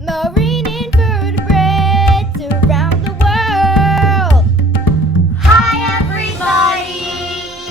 Marine Invertebrates around the world! Hi everybody!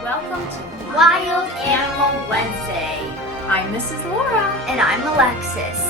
Welcome to Wild Animal Wednesday. I'm Mrs. Laura. And I'm Alexis.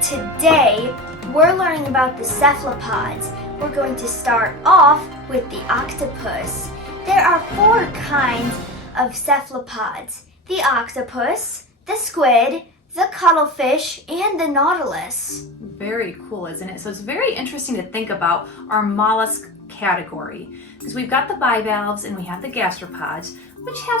Today, we're learning about the cephalopods. We're going to start off with the octopus. There are 4 kinds of cephalopods: the octopus, the squid, the cuttlefish, and the nautilus. Very cool, isn't it? So it's very interesting to think about our mollusk category, because we've got the bivalves and we have the gastropods, which have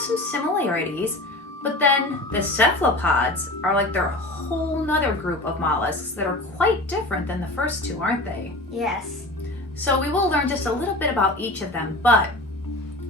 some similarities, but then the cephalopods are like their whole nother group of mollusks that are quite different than the first 2, aren't they? Yes. So we will learn just a little bit about each of them, but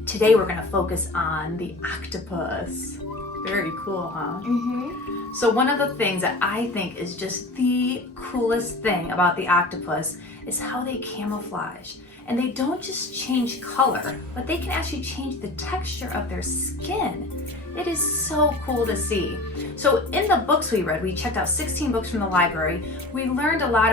today we're going to focus on the octopus. Very cool, huh? Mm-hmm. So one of the things that I think is just the coolest thing about the octopus is how they camouflage. And they don't just change color, but they can actually change the texture of their skin. It is so cool to see. So in the books we read, we checked out 16 books from the library. We learned a lot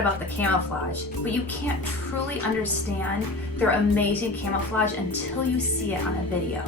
about the camouflage, but you can't truly understand their amazing camouflage until you see it on a video.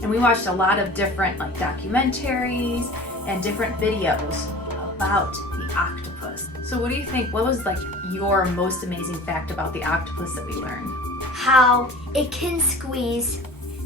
And we watched a lot of different documentaries and different videos about the octopus. So what do you think? What was your most amazing fact about the octopus that we learned? How it can squeeze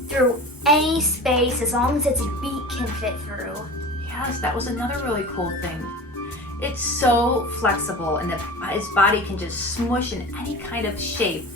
through any space as long as its beak can fit through. Yes, that was another really cool thing. It's so flexible and its body can just smush in any kind of shape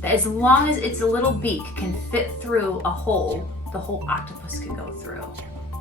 that as long as its little beak can fit through a hole, the whole octopus can go through.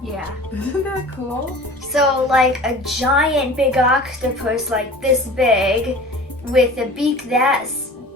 Yeah. Isn't that cool? So like a giant big octopus like this big with a beak that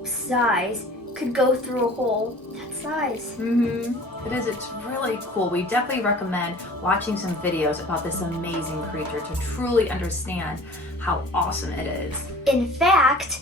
size could go through a hole that size. It is. It's really cool. We definitely recommend watching some videos about this amazing creature to truly understand how awesome it is. In fact,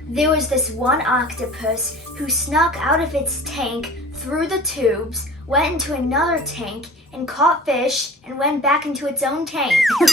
there was this one octopus who snuck out of its tank through the tubes, went into another tank, and caught fish and went back into its own tank. That's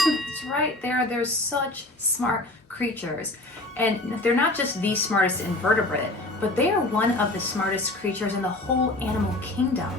right. They're such smart creatures. And they're not just the smartest invertebrate, but they are one of the smartest creatures in the whole animal kingdom.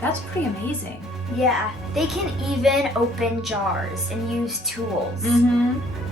That's pretty amazing. Yeah, they can even open jars and use tools.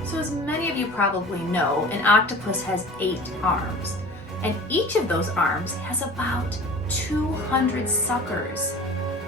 So as many of you probably know, an octopus has 8 arms. And each of those arms has about 200 suckers.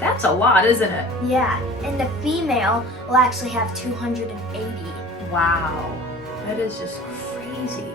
That's a lot, isn't it? Yeah, and the female will actually have 280. Wow, that is just crazy.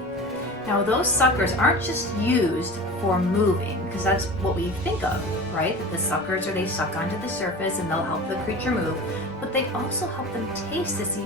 Now those suckers aren't just used for moving, because that's what we think of, right? That the suckers they suck onto the surface and they'll help the creature move, but they also help them taste to see,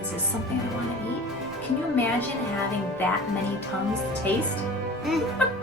is this something I want to eat? Can you imagine having that many tongues to taste?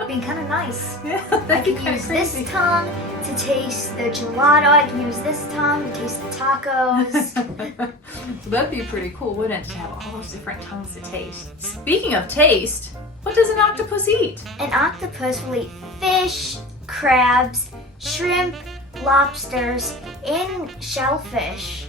Be kind of nice. Yeah, I can use this tongue to taste the gelato. I can use this tongue to taste the tacos. That'd be pretty cool, wouldn't it, to have all those different tongues to taste? Speaking of taste, what does an octopus eat? An octopus will eat fish, crabs, shrimp, lobsters, and shellfish.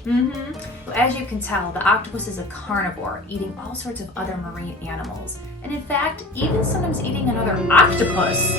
As you can tell, the octopus is a carnivore, eating all sorts of other marine animals. And in fact, even sometimes eating another octopus.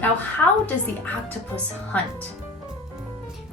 Now, how does the octopus hunt?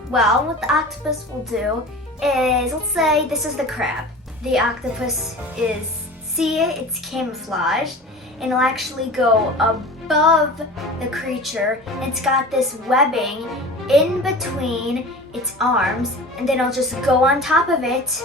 Well, what the octopus will do is, let's say this is the crab. The octopus it's camouflaged, and it'll actually go above the creature. It's got this webbing in between its arms, and then it'll just go on top of it,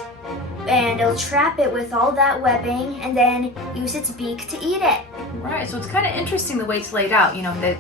and it'll trap it with all that webbing, and then use its beak to eat it. Right, so it's kind of interesting the way it's laid out. You know, the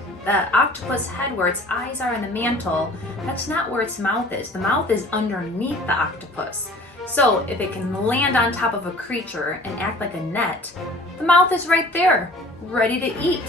octopus head where its eyes are in the mantle, that's not where its mouth is. The mouth is underneath the octopus. So if it can land on top of a creature and act like a net, the mouth is right there, ready to eat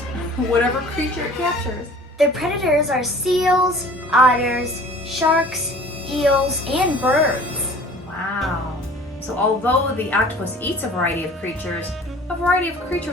whatever creature it captures. Their predators are seals, otters, sharks, eels, and birds. Wow. So although the octopus eats a variety of creatures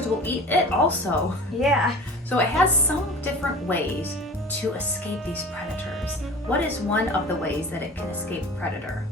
will eat it also. Yeah. So it has some different ways to escape these predators. What is one of the ways that it can escape a predator?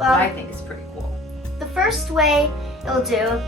Well, I think is pretty cool. The first way it'll do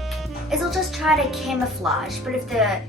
is it'll just try to camouflage, but if the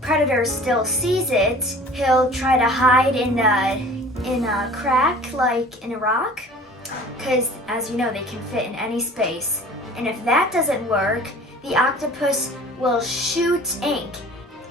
predator still sees it, he'll try to hide in a crack, like in a rock, because as you know, they can fit in any space. And if that doesn't work, the octopus will shoot ink.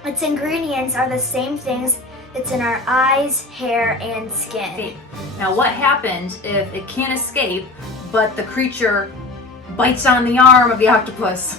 Its ingredients are the same things that's in our eyes, hair, and skin. Now what happens if it can't escape, but the creature bites on the arm of the octopus?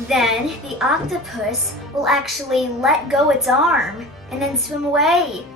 Then the octopus will actually let go its arm and then swim away.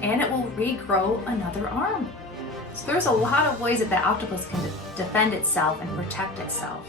And it will regrow another arm. So there's a lot of ways that the octopus can defend itself and protect itself.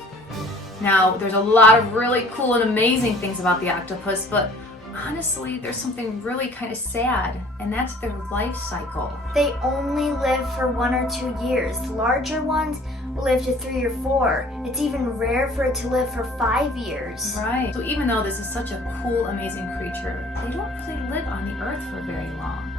Now, there's a lot of really cool and amazing things about the octopus, but honestly, there's something really kind of sad, and that's their life cycle. They only live for 1 or 2 years. The larger ones will live to 3 or 4. It's even rare for it to live for 5 years. Right. So even though this is such a cool, amazing creature, they don't really live on the earth for very long.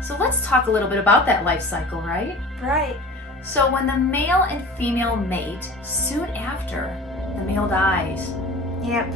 So let's talk a little bit about that life cycle, right? Right. So when the male and female mate, soon after, the male dies. Yep.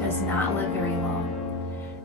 Does not live very long.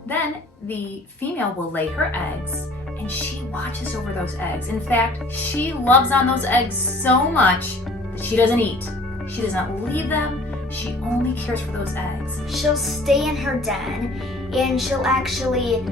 Then the female will lay her eggs, and she watches over those eggs. In fact, she loves on those eggs so much that she doesn't eat. She does not leave them. She only cares for those eggs. She'll stay in her den, and she'll actually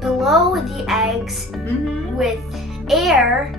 blow the eggs with air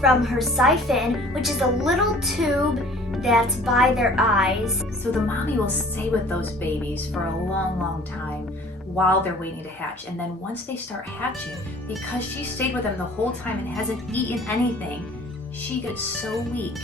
from her siphon, which is a little tube that's by their eyes. So the mommy will stay with those babies for a long, long time while they're waiting to hatch. And then once they start hatching, because she stayed with them the whole time and hasn't eaten anything, she gets so weak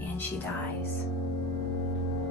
and she dies.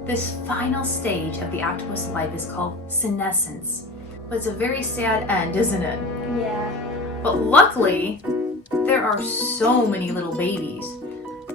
This final stage of the octopus life is called senescence. But it's a very sad end, isn't it? Yeah. But luckily, there are so many little babies.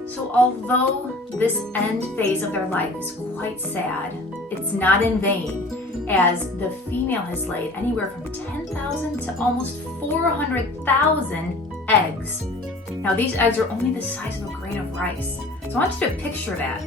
So although this end phase of their life is quite sad, it's not in vain, as the female has laid anywhere from 10,000 to almost 400,000 eggs. Now these eggs are only the size of a grain of rice. So I want you to picture that,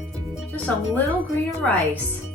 just a little grain of rice.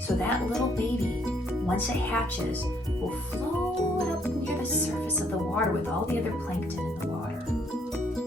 So that little baby, once it hatches, will float up near the surface of the water with all the other plankton in the water.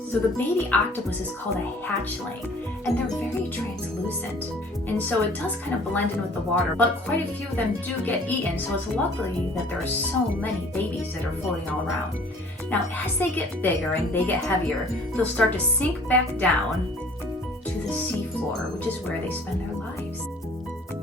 So the baby octopus is called a hatchling, and they're very translucent. And so it does kind of blend in with the water, but quite a few of them do get eaten, so it's lucky that there are so many babies that are floating all around. Now, as they get bigger and they get heavier, they'll start to sink back down to the seafloor, which is where they spend their lives.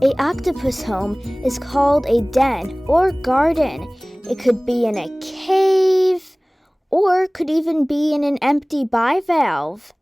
A octopus home is called a den or garden. It could be in a cave, or could even be in an empty bivalve.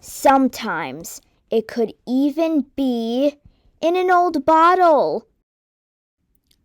Sometimes it could even be in an old bottle.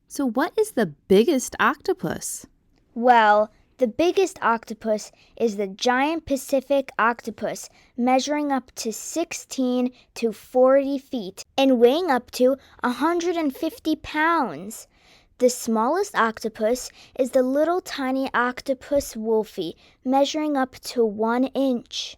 So what is the biggest octopus? Well, the biggest octopus is the giant Pacific octopus, measuring up to 16 to 40 feet and weighing up to 150 pounds. The smallest octopus is the little tiny octopus wolfie, measuring up to 1 inch.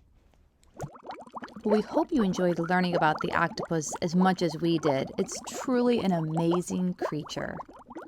We hope you enjoyed learning about the octopus as much as we did. It's truly an amazing creature.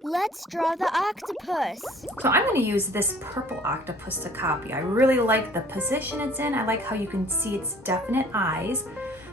Let's draw the octopus. So I'm going to use this purple octopus to copy. I really like the position it's in. I like how you can see its definite eyes.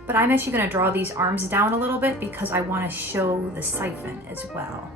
But I'm actually going to draw these arms down a little bit because I want to show the siphon as well.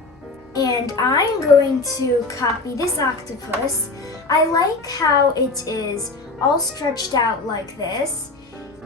And I'm going to copy this octopus. I like how it is all stretched out like this.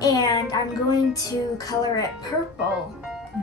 And I'm going to color it purple.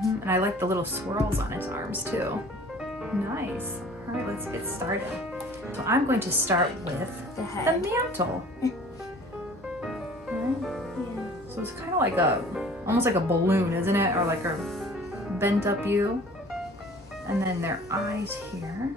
And I like the little swirls on its arms too. Nice. All right, let's get started. So I'm going to start with The head. the mantle. Yeah. So it's kind of like almost like a balloon, isn't it? Or like a bent up U. And then their eyes here.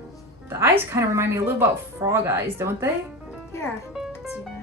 The eyes kind of remind me a little about frog eyes, don't they? Yeah, I can see that.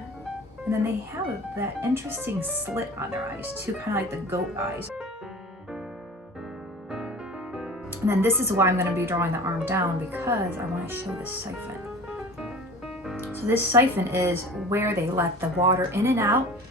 And then they have that interesting slit on their eyes too, kind of like the goat eyes. And then this is why I'm going to be drawing the arm down, because I want to show this siphon. So this siphon is where they let the water in and out.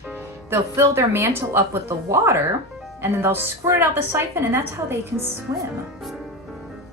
They'll fill their mantle up with the water, and then they'll squirt it out the siphon, and that's how they can swim.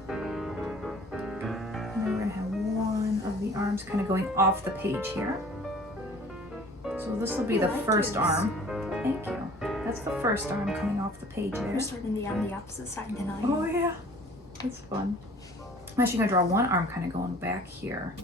And then we're gonna have one of the arms kind of going off the page here. So this will be the first arm. Thank you. That's the first arm coming off the page there. You're starting to be on the opposite side than I am. Oh yeah, that's fun. I'm actually gonna draw one arm kind of going back here,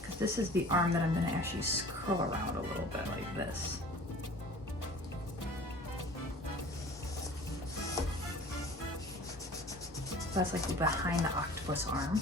because this is the arm that I'm gonna actually curl around a little bit like this. So that's like behind the octopus arm.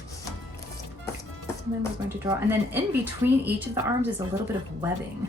And then we're going to draw, and then in between each of the arms is a little bit of webbing,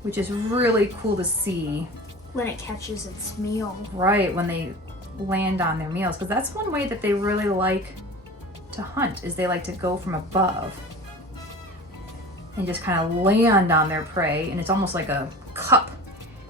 which is really cool to see. When it catches its meal. Right, when they land on their meals, because that's one way that they really like to hunt, is they like to go from above and just kind of land on their prey, and it's almost like a cup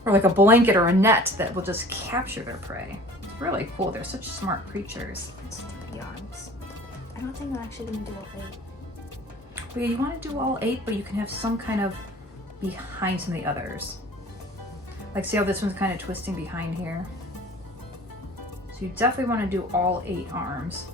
or like a blanket or a net that will just capture their prey. It's really cool. They're such smart creatures. Let's do the arms. I don't think I'm actually going to do all 8. But yeah, you want to do all 8, but you can have some kind of behind some of the others. Like see how this one's kind of twisting behind here? So you definitely want to do all 8 arms.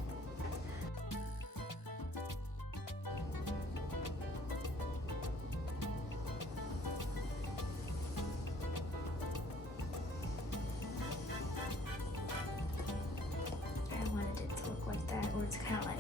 I wanted it to look like that, or it's kind of like...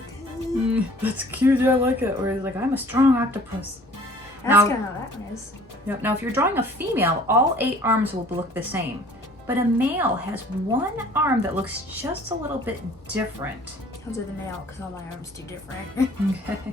That's cute, I like it. Or it's like, I'm a strong octopus. That's Now- kind of how that one is. Yep. Now if you're drawing a female, all 8 arms will look the same. But a male has one arm that looks just a little bit different. I'll do the male because all my arms do different. Okay.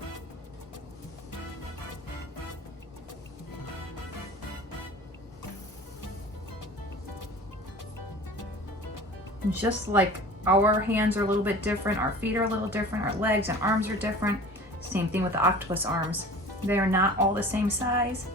And just like our hands are a little bit different, our feet are a little different, our legs and arms are different. Same thing with the octopus arms. They are not all the same size,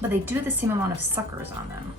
but they do the same amount of suckers on them.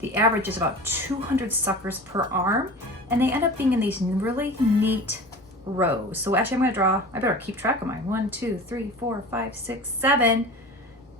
The average is about 200 suckers per arm, and they end up being in these really neat rows. So actually I'm gonna draw, I better keep track of mine. 1, 2, 3, 4, 5, 6, 7. And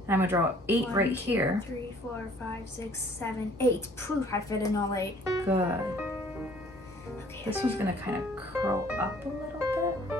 I'm gonna draw 8 1, right 2, here. 3, 4, 5, 6, 7, 8. Poof, I fit in all 8. Good. Okay. This one's gonna kind of curl up a little bit.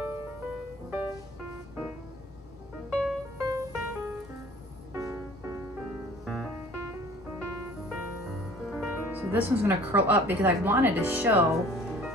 So this one's gonna curl up because I wanted to show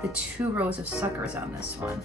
the 2 rows of suckers on this one.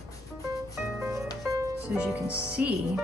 So as you can see,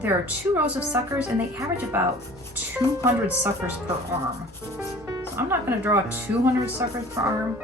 there are 2 rows of suckers and they average about 200 suckers per arm. So I'm not gonna draw 200 suckers per arm,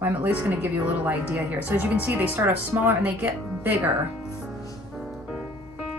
but I'm at least gonna give you a little idea here. So as you can see, they start off smaller and they get bigger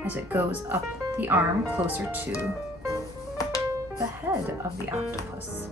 as it goes up the arm closer to the head of the octopus.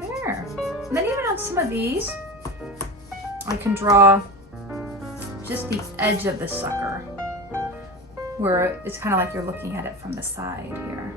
There. And then even on some of these, I can draw just the edge of the sucker, where it's kind of like you're looking at it from the side here.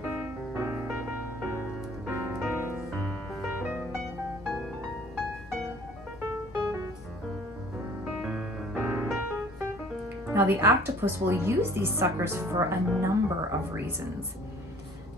Now the octopus will use these suckers for a number of reasons.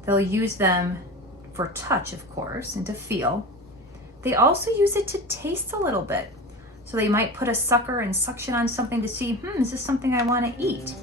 They'll use them for touch, of course, and to feel. They also use it to taste a little bit. So they might put a sucker and suction on something to see, is this something I want to eat?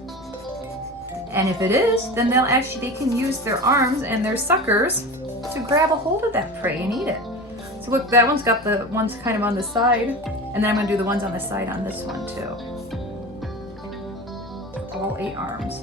And if it is, then they can use their arms and their suckers to grab a hold of that prey and eat it. So look, that one's got the ones kind of on the side, and then I'm gonna do the ones on the side on this one too. All 8 arms.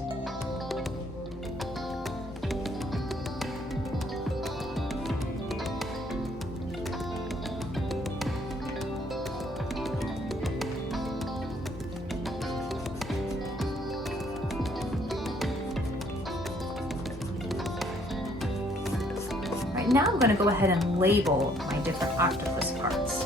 Now I'm going to go ahead and label my different octopus parts.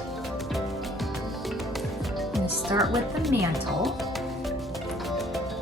I'm going to start with the mantle,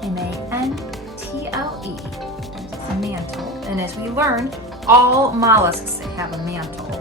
M-A-N-T-L-E. It's a mantle, and as we learned, all mollusks have a mantle.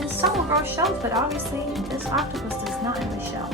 And some will grow shells, but obviously this octopus does not have a shell.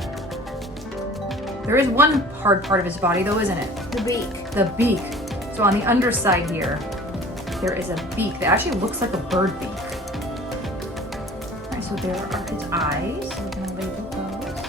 There is one hard part of his body though, isn't it? The beak. The beak. So on the underside here, there is a beak that actually looks like a bird beak. All right, so there are his eyes. So we're gonna label those.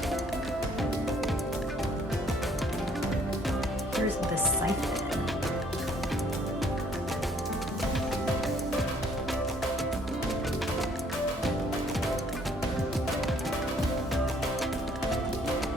Here's the siphon.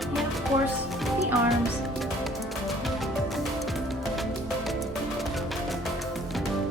And of course, the arms.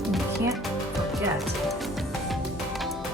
And you can't forget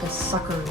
the suckers.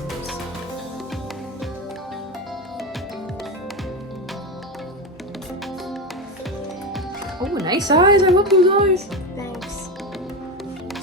Oh, nice eyes. I love those eyes. Thanks.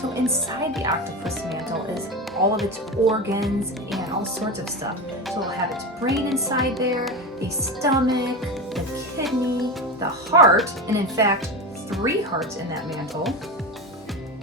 So inside the octopus mantle is all of its organs and all sorts of stuff. So it'll have its brain inside there, the stomach, the kidney, the heart, and in fact, 3 hearts in that mantle.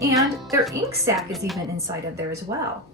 And their ink sac is even inside of there as well.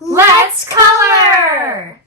Let's color!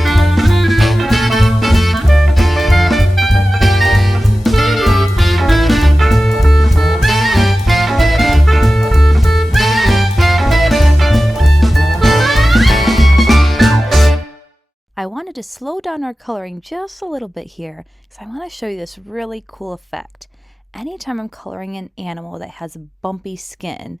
I wanted to slow down our coloring just a little bit here because I want to show you this really cool effect. Anytime I'm coloring an animal that has bumpy skin,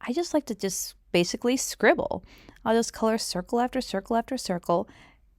I just like to just basically scribble. I'll just color circle after circle after circle,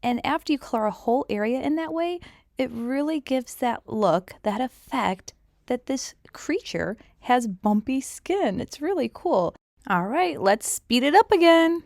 and after you color a whole area in that way, it really gives that look, that effect that this creature has bumpy skin. It's really cool. All right, let's speed it up again.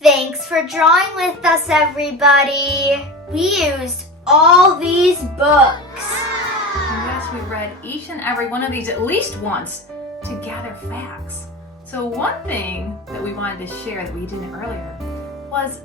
Thanks for drawing with us, everybody. We used all these books. Yes, we read each and every one of these at least once to gather facts. So one thing that we wanted to share that we didn't earlier was,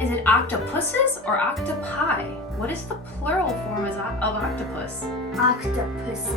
is it octopuses or octopi? What is the plural form of octopus? Octopuses.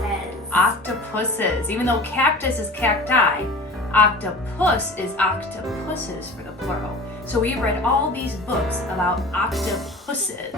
Octopuses. Even though cactus is cacti, octopus is octopuses for the plural. So we read all these books about octopuses.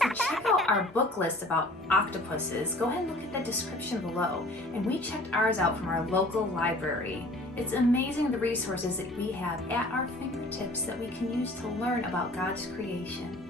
To check out our book list about octopuses, go ahead and look at the description below. And we checked ours out from our local library. It's amazing the resources that we have at our fingertips that we can use to learn about God's creation.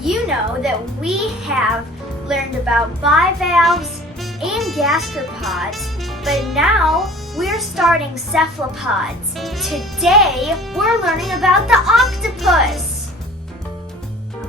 You know that we have learned about bivalves and gastropods, but now we're starting cephalopods. Today, we're learning about the octopus.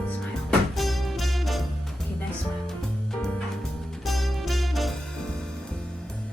Smile. Okay, nice smile.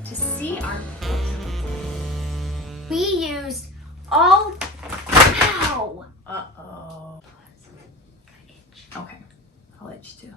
To see our We used all... Ow! Uh-oh. Okay, I'll itch too.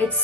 It's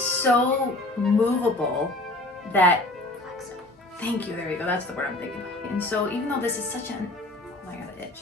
so movable that, thank you, there we go, that's the word I'm thinking of. And so even though this is such an, oh, I got an itch.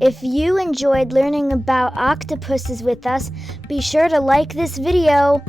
If you enjoyed learning about octopuses with us, be sure to like this video.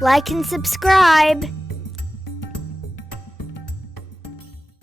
Like and subscribe.